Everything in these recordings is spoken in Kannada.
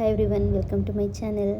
Hi everyone, welcome to my channel.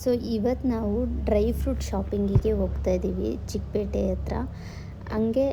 So ಇವತ್ತು ನಾವು ಡ್ರೈ ಫ್ರೂಟ್ ಶಾಪಿಂಗಿಗೆ ಹೋಗ್ತಾ ಇದ್ದೀವಿ ಚಿಕ್ಕಪೇಟೆ ಹತ್ರ. ಹಂಗೆ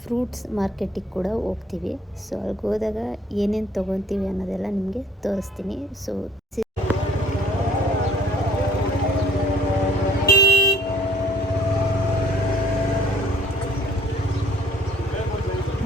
ಫ್ರೂಟ್ಸ್ ಮಾರ್ಕೆಟಿಗೆ ಕೂಡ ಹೋಗ್ತೀವಿ. ಸೊ ಅಲ್ಲಿಗೆ ಹೋದಾಗ ಏನೇನು ತೊಗೊತೀವಿ ಅನ್ನೋದೆಲ್ಲ ನಿಮಗೆ ತೋರಿಸ್ತೀನಿ. ಸೊ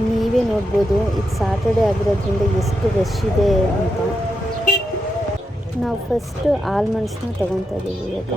ನೀವೇ ನೋಡ್ಬೋದು, ಇದು ಸಾಟರ್ಡೆ ಆಗಿರೋದ್ರಿಂದ ಎಷ್ಟು ರಶ್ ಇದೆ ಅಂತ. ನಾವು ಫಸ್ಟು ಆಲ್ಮಂಡ್ಸ್ನ ತೊಗೊತಾ ಇದ್ದೀವಿ ಇವಾಗ.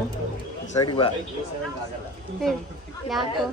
ಯಾಕೋ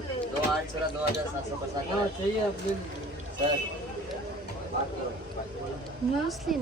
ನ್ಯೂಸ್ಲಿ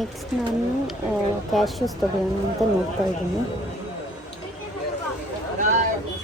ನೆಕ್ಸ್ಟ್ ನಾನು ಕ್ಯಾಶ್ಯೂಸ್ ತೊಗೊಳ್ಳೋಣ ಅಂತ ನೋಡ್ತಾ ಇದ್ದೀನಿ.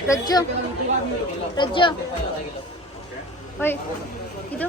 ರಜ್ಜು ಓಯ್ ಇದು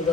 ಇದು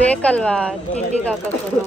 ಬೇಕಲ್ವಾ ತಿಂಡಿಗೆ ಹಾಕೋಕ್ಕೂ.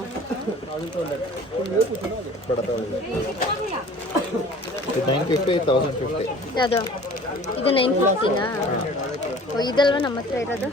ಯಾವುದು ಇದು 950ನಾ? ಇದಲ್ವಾ ನಮ್ಮ ಹತ್ರ ಇರೋದು?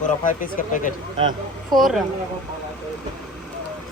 पूरा 5 पीस का पैकेट 4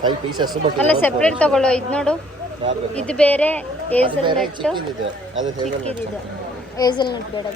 5 पीसेस ಅಲ್ಲ, ಸೆಪ್ರೇಟ್ ತಗೊಳ್ಳೋ. ಇದು ನೋಡು, ಇದು ಬೇರೆ ಹೇಸಲ್ನಟ್, ಅದು ಚಿಕ್ಕಿದಿದೆ. ಹೇಸಲ್ನಟ್ ಬೇಡ,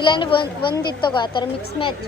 ಇಲ್ಲಾಂದ್ರೆ ಒಂದಿತ್ತು ತಗೋ, ಆ ಥರ ಮಿಕ್ಸ್ ಮ್ಯಾಚ್.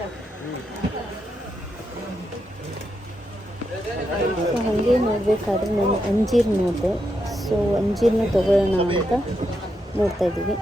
ಸೊ ಹಾಗೆ ನೋಡಬೇಕಾದ್ರೆ ನಾನು ಅಂಜೀರ್ ನೋಡಿದೆ. ಸೊ ಅಂಜೀರ್ನ ತೊಗೊಳ್ಳೋಣ ಅಂತ ನೋಡ್ತಾ ಇದ್ದೀವಿ.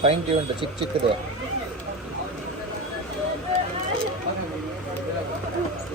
ಫೈನ್ ಟೀ ಉಂಟು, ಚಿಕ್ಕದಿದೆ.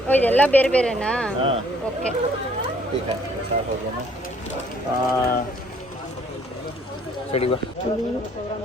ಓ, ಇದೆಲ್ಲ ಬೇರೆ ಬೇರೆನಾ? ಓಕೆ, ಇಲ್ಲಿ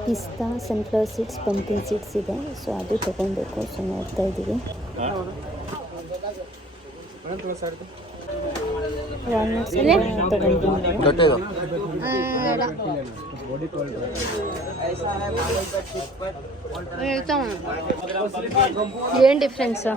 ಪಿಸ್ತಾ, ಸನ್ಫ್ಲವರ್ ಸೀಡ್ಸ್, ಪಂಪ್ಕಿನ್ ಸೀಡ್ಸ್ ಇದೆ. ಸೊ ಅದು ತೊಗೊಬೇಕು. ಸೊ ನೋಡ್ತಾ ಇದ್ದೀವಿ. ವಾಲ್ನಟ್ಸ್ ತೊಗೊಂಡು ಏನು ಡಿಫ್ರೆನ್ಸು?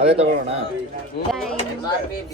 ಅದೇ ತಗೊಳ್ಳೋಣ.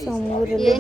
ಸೊ ಮೂರಲ್ಲಿ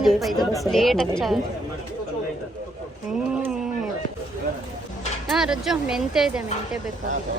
ಹಾಂ ರಜ್ಜು, ಮೆಂತೆ ಇದೆ, ಮೆಂತೆ ಬೇಕಾಗುತ್ತೆ.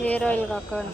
ಹೇರ್ ಆಯಿಲ್ಗೆ ಹಾಕೋಣ.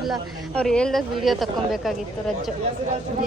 ಇಲ್ಲ, ಅವ್ರು ಹೇಳ್ದಾಗ ವಿಡಿಯೋ ತಗೊಬೇಕಾಗಿತ್ತು ರಜ್ಜು.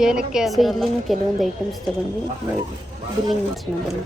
ಏನಕ್ಕೆ? ಸೊ ಇಲ್ಲಿನೂ ಕೆಲವೊಂದು ಐಟಮ್ಸ್ ತೊಗೊಂಡ್ವಿ. ಬಿಲ್ಲಿಂಗ್ ಮಾಡ್ಸೋಣ ಬನ್ನಿ.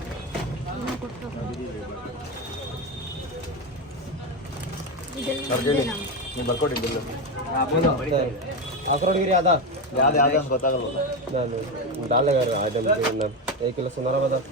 ನೀವು ಬರ್ಕೊಡಿ ಬಿಲ್ಲು. ಅಕ್ರೋಡ್ಗಿರಿ ಯಾವ್ದು ಅಂತ ಗೊತ್ತಾಗಲ್ಲ. ನಾನು ಡಾಲೆಗಾರ ಐಟಮ್ 1 किलो सुनहरा बादाम,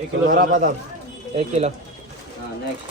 1 किलो सुनहरा बादाम, 1 किलो,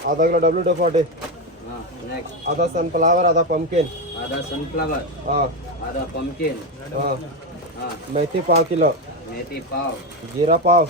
आधा किलो WD-40, आधा सनफ्लावर, आधा पंपकिन, आधा सनफ्लावर, आधा पंपकिन, मेथी पाव किलो, मेथी पाव, जीरा पाव.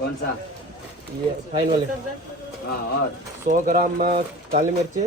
कौन सा? ये फाइन वाले. और 100 ग्राम काली मिर्ची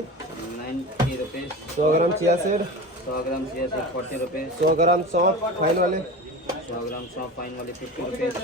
90 रुपीज़, 100 ग्राम चिया सीड, 100 ग्राम चिया सीड 40 रुपीज़, 100 ग्राम सौंफ फाइन वाले, 100 ग्राम सौंफ फाइन वाली 50 रुपीज़.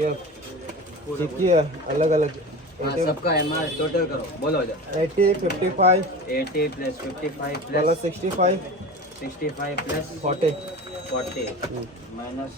ये चिक्की है अलग अलग. सबका MR टोटल करो, बोलो जा. 80, 55, 80 plus 55 plus plus 65, 65 plus 40. 40 minus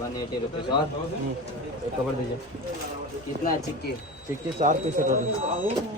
180 rupees. और एक कवर दीजिए. कितना है चिक्की? चिक्की 4 पीस है टोटल.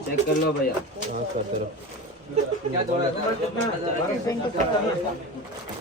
चेक कर लो भैया. हाँ करते रहो.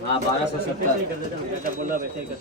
हाँ 1270.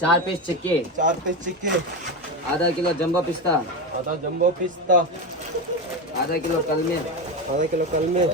4 पीस चिक्की, 4 पीस चिक्की, आधा किलो जंबो पिस्ता, आधा जंबो पिस्ता, आधा किलो कलमी, आधा किलो कलमी.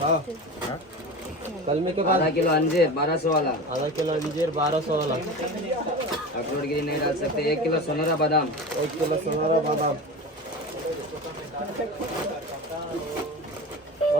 हाँ कलमी के बाद आधा किलो अंजीर 1200 वाला, आधा किलो अंजीर 1200 वाला, अखरोटगिरी नहीं डाल सकते. 1 किलो सुनहरा बादाम, 1 किलो सुनहरा बादाम,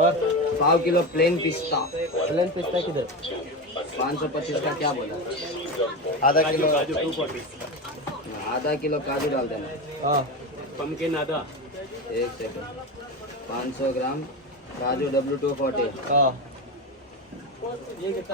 और पाव किलो प्लेन पिस्ता. प्लेन पिस्ता किधर? 525 का क्या बोला? आधा किलो आधा किलो काजू डाल देना. हाँ पंपकिन आधा, एक सेकंड 500 ग्राम काजू W240, हाँ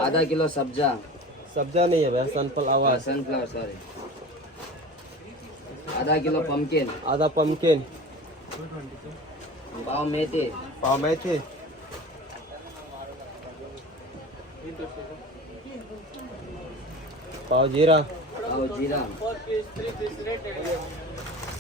आधा किलो सब्जा सब्जा नहीं है भैया, सनफ्लावर। सनफ्लावर सॉरी, आधा किलो पम्पकिन, आधा पम्पकिन, पाव मेथी, पाव मेथी, पाव जीरा, पाव जीरा,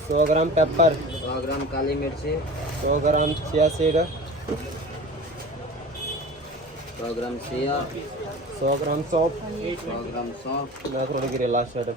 100 ग्राम पेपर, 100 ग्राम काली मिर्ची, 100 ग्राम चिया सीड, 100 ग्राम चिया, 100 ग्राम सौंफ, 100 ग्राम सौंफ, अखरोट लास्ट साइड,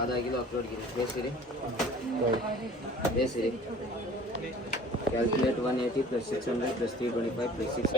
आधा किलो अखरोट गिरी, बेसिरी, कैलकुलेट 180 plus 600 plus 325 plus 600.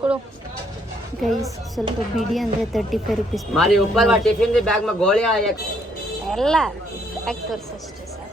ಕೊಡು ಗೈಸ್, ಸ್ವಲ್ಪ ಬಿಡಿ ಅಂದರೆ 35 ರುಪೀಸ್. हमारी ऊपर वा टिफिन के बैग में गोलियां एक ಎಲ್ಲ ಪ್ಯಾಕ್ ತೋರಿಸಷ್ಟೇ ಸರ್.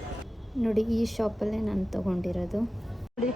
ನೋಡಿ ಈ ಶಾಪಲ್ಲೇ ನಾನು ತೊಗೊಂಡಿರೋದು. ನೋಡಿ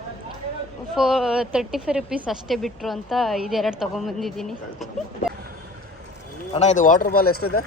35 ರುಪೀಸ್ ಅಷ್ಟೇ ಬಿಟ್ಟರು ಅಂತ ಇದೆರಡು ತೊಗೊಂಬಂದಿದ್ದೀನಿ. ಅಣ್ಣ ಇದು ವಾಟರ್ ಬಾಲ್ ಎಷ್ಟಿದೆ?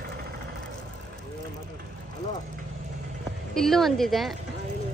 ಇಲ್ಲೂ ಒಂದಿದೆ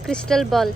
ಕ್ರಿಸ್ಟಲ್ ಬಾಲ್.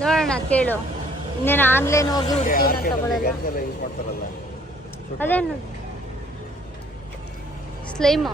ನೋಡೋಣ, ಕೇಳು. ಇನ್ನೇನು ಆನ್ಲೈನ್ ಹೋಗಿ ಹುಡುಕಿ ತಗೊಳ್ಳಲ್ಲ. ಅದೇನು ಸ್ಲೈಮು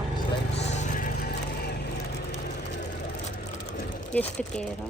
ಎಷ್ಟು ಕೇರು.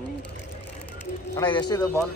ಅಣ್ಣ ಇದು ಎಷ್ಟಿದೆ ಬಾಲ್?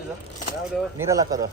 ಇದು ನೀರಲ್ಲಿ ಹಾಕೋದು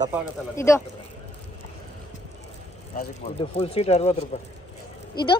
ದಪ್ಪ ಆಗುತ್ತಲ್ಲ ಇದು ಮ್ಯಾಜಿಕ್ ಬಾಲ್. ಇದು ಫುಲ್ ಸೀಟ್ 60 ರೂಪಾಯಿ. ಇದು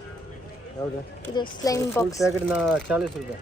ಯಾವುದು? ಇದು ಸ್ಲೈಮ್ ಬಾಕ್ಸ್ ಪ್ಯಾಕೆಟ್ 40 ರೂಪಾಯಿ,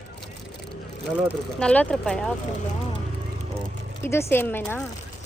40 ರೂಪಾಯಿ. 40 ರೂಪಾಯಾ ಫುಲ್ಲು? ಇದು ಸೇಮೇನಾ?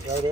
ಯಾವುದು?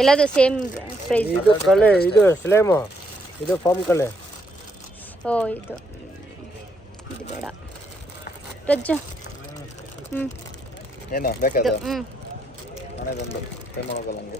ಎಲ್ಲದು ಸೇಮ್ ಪ್ರೈಸ್? ಇದು ಕಲೆ, ಇದು ಸ್ಲೇಮು, ಇದು ಫಾರ್ಮ್ ಕಲೆ. ಓ ಇದು ಬೇಡ ರಜ್ಜ. ಏನು ಬೇಕಾದ? ಹಂಗೆ ಪೇ ಮಾಡೋಕಲ್ಲ ಹಂಗೆ.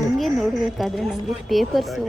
ಹಂಗೆ ನೋಡಬೇಕಾದ್ರೆ ನನಗೆ ಪೇಪರ್ಸು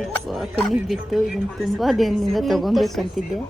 ಕಣ್ಣಿಗೆ ಬಿತ್ತು. ಇದನ್ನು ತುಂಬ ದಿನದಿಂದ ತೊಗೊಬೇಕಂತಿದ್ದೆ,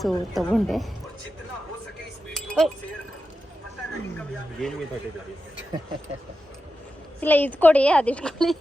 ಸೊ ತೊಗೊಂಡೆ. ಇಲ್ಲ ಇದು ಕೊಡಿ, ಅದು ಇಟ್ಕೊಳ್ಳಿ.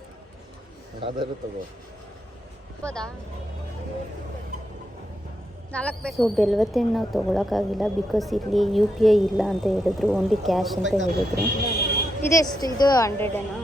ಸೊ ಬೆಲ್ವತ್ತೇನು ನಾವು ತೊಗೊಳಕ್ಕಾಗಿಲ್ಲ, ಬಿಕಾಸ್ ಇಲ್ಲಿ UPI ಇಲ್ಲ ಅಂತ ಹೇಳಿದ್ರು, ಓನ್ಲಿ ಕ್ಯಾಶ್ ಅಂತ ಹೇಳಿದ್ರು. ಇದೆಷ್ಟು? ಇದು 100ಏನಾ?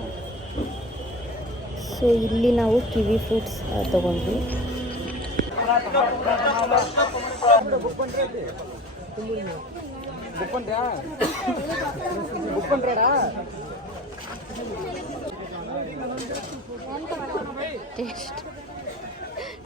ಸೊ ಇಲ್ಲಿ ನಾವು ಕಿವಿ ಫ್ರೂಟ್ಸ್ ತೊಗೊಂಡ್ವಿ.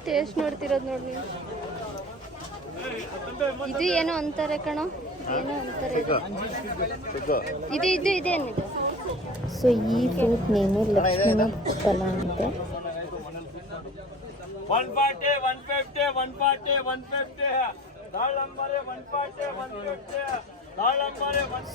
ಟೇಸ್ಟ್ ನೋಡ್ತಿರೋದು ನೋಡಿ ನೀವು. ಇದು ಏನೋ ಅಂತಾರೆ ಕಣೋ, ಏನೋ ಅಂತಾರೆ. ಇದು ಇದು ಇದೇನಿದು? ಸೊ ಈ ಫ್ರೂಟ್ ನೇಮು ಲಕ್ಷ್ಮಣ ಫಲ ಅಂತೆ.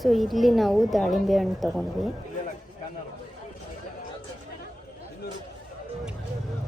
ಸೊ ಇಲ್ಲಿ ನಾವು ದಾಳಿಂಬೆ ಹಣ್ಣು ತಗೊಂಡ್ವಿ.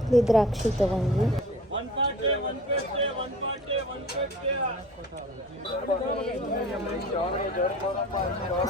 ಇಲ್ಲಿ ದ್ರಾಕ್ಷಿ ತಗೊಂಡ್ವಿ.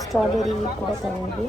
ಸ್ಟ್ರಾಬೆರಿ ಕೂಡ ತಗೊಂಡ್ವಿ.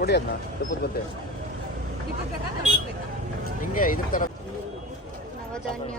ಕೊಡಿ ಅದನ್ನ ತುಪ್ಪದ ಬತ್ತೆ ಹಿಂಗೆ ಇದ್ರ ಥರ ನವಧಾನ್ಯ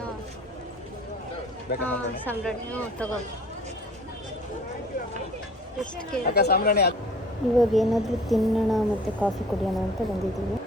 ಸಂಭ್ರಮೆ ತಗೋ. ಇವಾಗ ಏನಾದರೂ ತಿನ್ನೋಣ ಮತ್ತು ಕಾಫಿ ಕುಡಿಯೋಣ ಅಂತ ಬಂದಿದ್ದೀವಿ.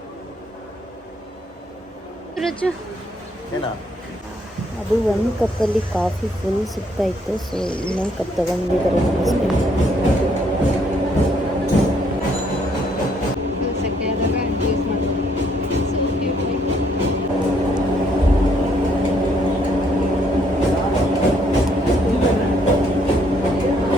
ಅದು ಒಂದು ಕಪ್ಪಲ್ಲಿ ಕಾಫಿ ಫುಲ್ ಸಿಗ್ತಾ ಇತ್ತು, ಸೊ ಇನ್ನೊಂದು ಕಪ್ ತಗೊಂಡಿದ್ದಾರೆ ನಮ್ಮ ಹಸ್ಬೆಂಡ್.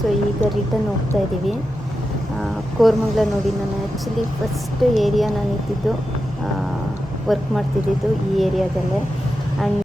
ಸೊ ಈಗ ರಿಟರ್ನ್ ಹೋಗ್ತಾ ಇದ್ದೀವಿ. ಕೋರಮಂಗಲ ನೋಡಿ, ನಾನು ಆ್ಯಕ್ಚುಲಿ ಫಸ್ಟ್ ಏರಿಯಾ ನಾನು ಇದ್ದಿದ್ದು ವರ್ಕ್ ಮಾಡ್ತಿದ್ದಿದ್ದು ಈ ಏರಿಯಾದಲ್ಲೇ. ಆ್ಯಂಡ್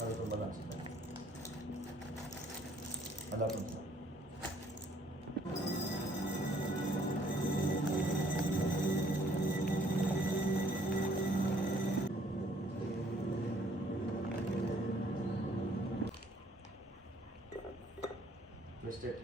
ಅದು ತುಂಬ ಅನಿಸುತ್ತೆ ಅದಾದ mistake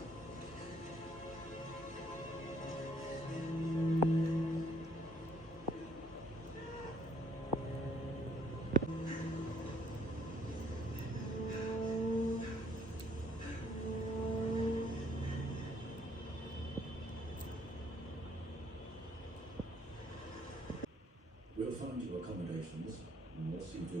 We'll find you accommodations and we'll see to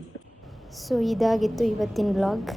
so ಇದಾಗಿತ್ತು ಇವತ್ತಿನ ವ್ಲಾಗ್.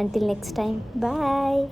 ಅಂಟಿಲ್ ನೆಕ್ಸ್ಟ್ ಟೈಮ್ ಬಾಯ್.